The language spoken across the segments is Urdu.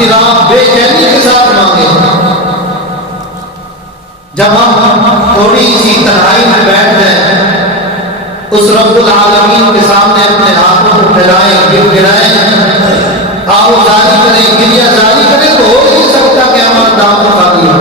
اضطراب بے چینی کے ساتھ مانگے۔ جب ہم تھوڑی سی تنہائی میں بیٹھ جائیں، اس رب العالمین کے سامنے اپنے ہاتھوں کو پھیلائیں، گر گرائیں، آہو جاری کریں، گریہ جاری کریں، تو ہو نہیں سکتا کہ ہمارا دامن خالی ہو۔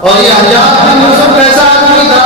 اور یہ حجاج بن یوسف کیسا آدمی تھا؟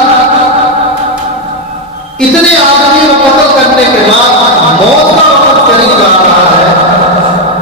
اتنے آدمی کو قتل کرنے کے بعد موت کا وقت قریب آ رہا ہے،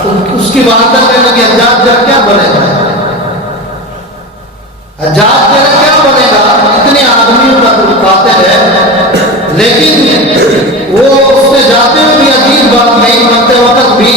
تو اس کی وحدت میں کہ حجاج جب کیا بنے گا؟ حجاج جب کیا بنے گا؟ اتنے آدمیوں کا تو قاتل ہے، لیکن وہ اس نے جاتے ہوئے بھی عجیب بات نہیں کرتے وقت بھی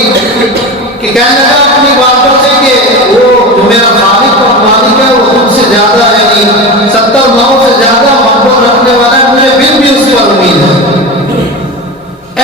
کہ کہنے لگا اپنی باتوں سے کہ وہ جو میرا خالق اور مالک ہے وہ تم سے زیادہ ہے نہیں، 70 سے زیادہ محبت رکھنے والا ہے، مجھے پھر بھی اس پر امید ہے۔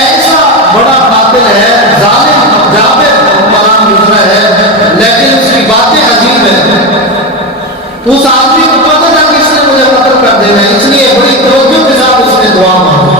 ایسا بڑا قاتل ہے، ظالم جابر حکمران گزرا ہے، لیکن اس کی باتیں عجیب ہیں۔ اس آدمی کو پتہ تھا کہ اس نے مجھے قتل کر دینا ہے، اس لیے بڑی توجہ کے ساتھ اس نے دعا مانگی۔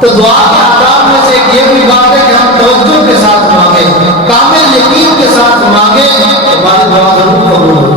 تو دعا کے آداب میں سے ایک یہ بھی بات ہے کہ ہم توجہ کے ساتھ مانگیں، کامل یقین کے ساتھ مانگیں، ہماری دعا ضرور قبول ہوگی۔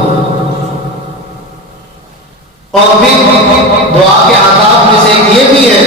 اور پھر دعا کے آداب میں سے ایک یہ بھی ہے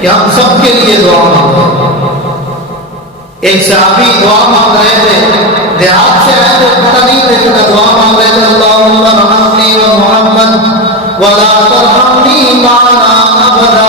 کہ ہم سب کے لیے دعا مانگیں۔ ایک صحابی دعا مانگ رہے تھے، دیہات سے آئے تھے، پتہ نہیں تھے کہ دعا مانگ رہے تھے، اللہم ارحمنی و محمد ولا ترحمنی معنا ابدا۔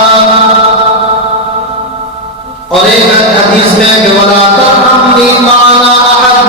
اور ایک حدیث میں کہ ولا ترحمنی معنا احد،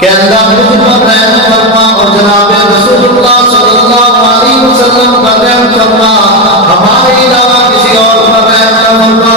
کہ اللہ مجھ پر رحم فرما اور جناب رسول اللہ صلی اللہ علیہ وسلم پر رحم فرما، ہمارے علاوہ کسی اور پر رحم نہ فرما۔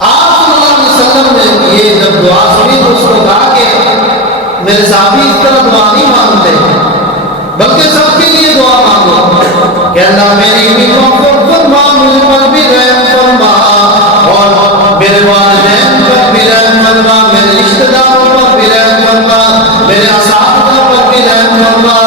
آپ صلی اللہ علیہ وسلم نے یہ جب دعا سنی تو اس کو کہا کہ میرے صحابی اس طرح دعا نہیں مانگتے، بلکہ سب کے لیے دعا مانگو کہ اللہ میری بھی مغفرت فرما، مجھ پر بھی رحم فرما، اور میرے والدین پر بھی رحم فرما، میرے رشتہ داروں پر بھی رحم فرما، میرے اساتذہ پر بھی رحم فرما،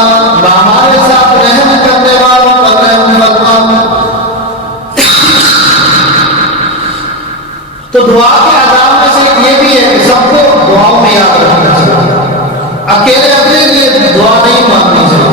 ہمارے ساتھ رحم کرنے والوں پر رحم فرما۔ تو دعا کے آداب میں سے یہ بھی ہے کہ سب کو دعاؤں میں یاد رکھنا چاہیے، اکیلے اپنے لیے دعا نہیں مانگنی چاہیے۔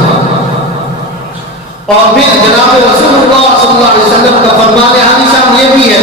اور پھر جناب رسول اللہ صلی اللہ علیہ وسلم کا فرمان عالی یہ بھی ہے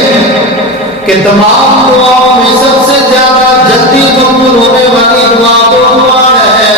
کہ تمام دعاؤں میں سب سے زیادہ جلدی قبول ہونے والی دعا وہ دعا ہے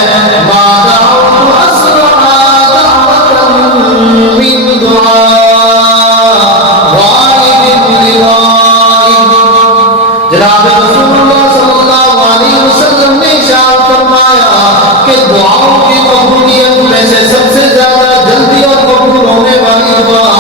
ما دعوت اسرع دعوة من دعاء غائب لغائب۔ جناب رسول اللہ صلی اللہ علیہ وسلم نے ارشاد فرمایا کہ دعاؤں کی قبولیت میں سے سب سے زیادہ جلدی اور قبول ہونے والی دعا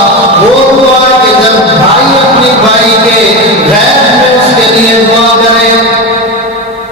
وہ دعا ہے کہ جب بھائی اپنے بھائی کے غیب میں اس کے لیے دعا کرے۔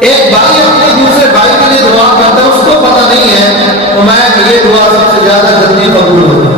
ایک بھائی اپنے دوسرے بھائی کے لیے دعا کرتا ہے، اس کو پتہ نہیں ہے تو میں کہ یہ دعا سب سے زیادہ جلدی قبول ہوگی۔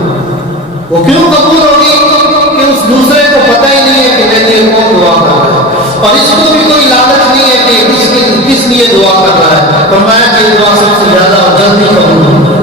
وہ کیوں قبول ہوگی؟ کہ اس دوسرے کو پتہ ہی نہیں ہے کہ میرے لیے کون دعا کر رہا ہے، اور اس کو بھی کوئی لالچ نہیں ہے کہ کس لیے دعا کر رہا ہے، تو میں کہ یہ دعا سب سے زیادہ اور جلدی قبول ہوگی۔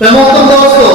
میں محترم دوستو،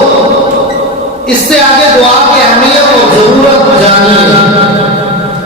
اس سے آگے دعا کی اہمیت اور ضرورت جانیے،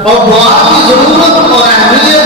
اور دعا کی ضرورت اور اہمیت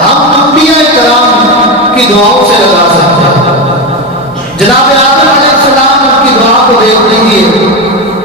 ہم انبیاء کرام کی دعاؤں سے لگا سکتے ہیں۔ جناب آدم علیہ السلام کی دعا کو دیکھ لیجیے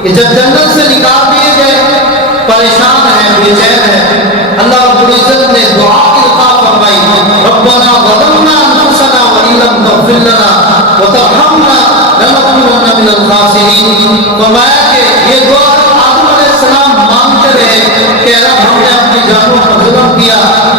کہ جب جنت سے نکال دیے گئے، پریشان ہیں، بے چین ہیں، اللہ رب العزت نے دعا کی عطا فرمائی، ربنا ظلمنا انفسنا وان لم تغفر لنا وترحمنا لنکونن من الخاسرین۔ فرمایا کہ یہ دعا آدم علیہ السلام مانگتے رہے کہ رب ہم نے اپنی جانوں پر ظلم کیا،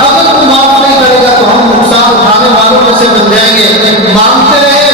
اگر تو معاف نہیں کرے گا تو ہم نقصان اٹھانے والوں میں سے بن جائیں گے۔ مانگتے رہے،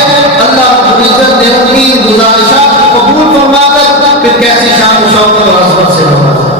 اللہ رب العزت نے ان کی گزارشات قبول فرما کر پھر کیسی شان و شوکت اور عظمت سے نوازا۔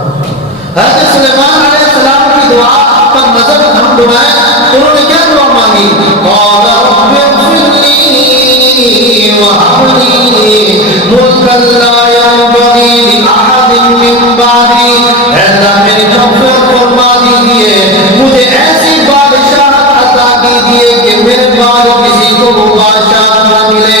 حضرت سلیمان علیہ السلام کی دعا پر نظر ہم دعائیں تو انہوں نے کیا دعا مانگی؟ قال رب اغفر لی وہب لی ملکا لا ينبغی لأحد من بعدی۔ اے اللہ میری مغفرت فرما دیجیے، مجھے ایسی بادشاہت عطا کیجیے کہ میرے بعد کسی کو وہ بادشاہت نہ ملے۔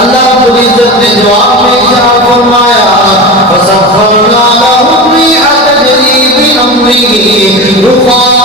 اللہ رب العزت نے جواب میں ارشاد فرمایا فسخرنا له الريح تجري بأمره رخاء